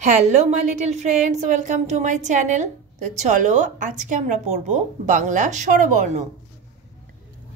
Hello my little friends, welcome to my channel. তো চলো আজকে আমরা পড়ব বাংলা স্বরবর্ণ।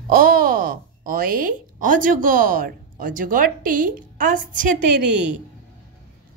অ, অয়ে অজগর, অজগরটি আসছে তেরে।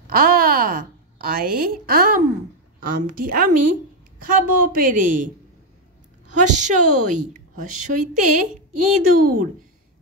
আ, আয়ে আম, আমটি আমি খাবো পেরে। হস্যই, হস্যইতে ইঁদুর,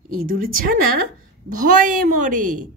ইঁদুর ছানা ভয়ে মরে।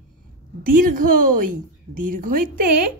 দীর্ঘই, দীর্ঘইতে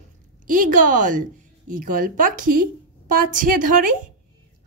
ঈগল, ঈগল পাখি পাছে ধরে।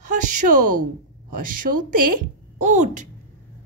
হর্ষৌ, হর্ষৌতে উট,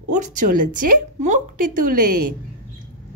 উট চলেছে মুখটি তুলে।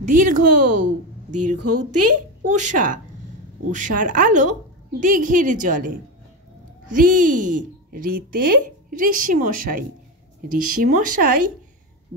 দীর্ঘৌ, দীর্ঘৌতে উষা, উষার আলো দিঘির জলে। রি, রিতে ঋষিমশাই, ঋষিমশাই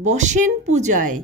বসেন পূজায়।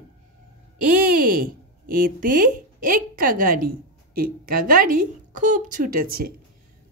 এ, এতে এক্কা গাড়ি, এক্কা গাড়ি খুব ছুটেছে।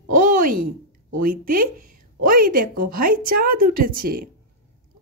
ওই, ওইতে ওই দেখো ভাই চাঁদ উঠেছে।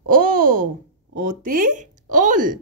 ও, ওতে ওল,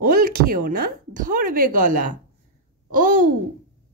ওল খেও না ধরবে গলা। ঔ,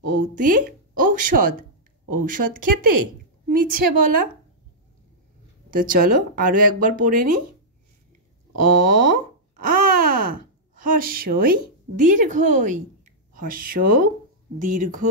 ওতে ঔষধ, ঔষধ খেতে মিছে বলা। তো চলো আরও একবার পড়ে নিই। অ, আ, হর্ষই দীর্ঘই, হর্ষৌ দীর্ঘ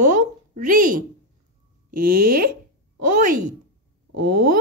রি। এ, ওই, ও,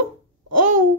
ঔ।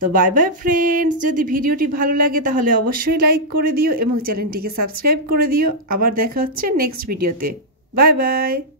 তো বাই বাই ফ্রেন্ডস, যদি ভিডিওটি ভালো লাগে তাহলে অবশ্যই লাইক করে দিও এবং চ্যানেলটিকে সাবস্ক্রাইব করে দিও। আবার দেখা হচ্ছে নেক্সট ভিডিওতে। Bye bye.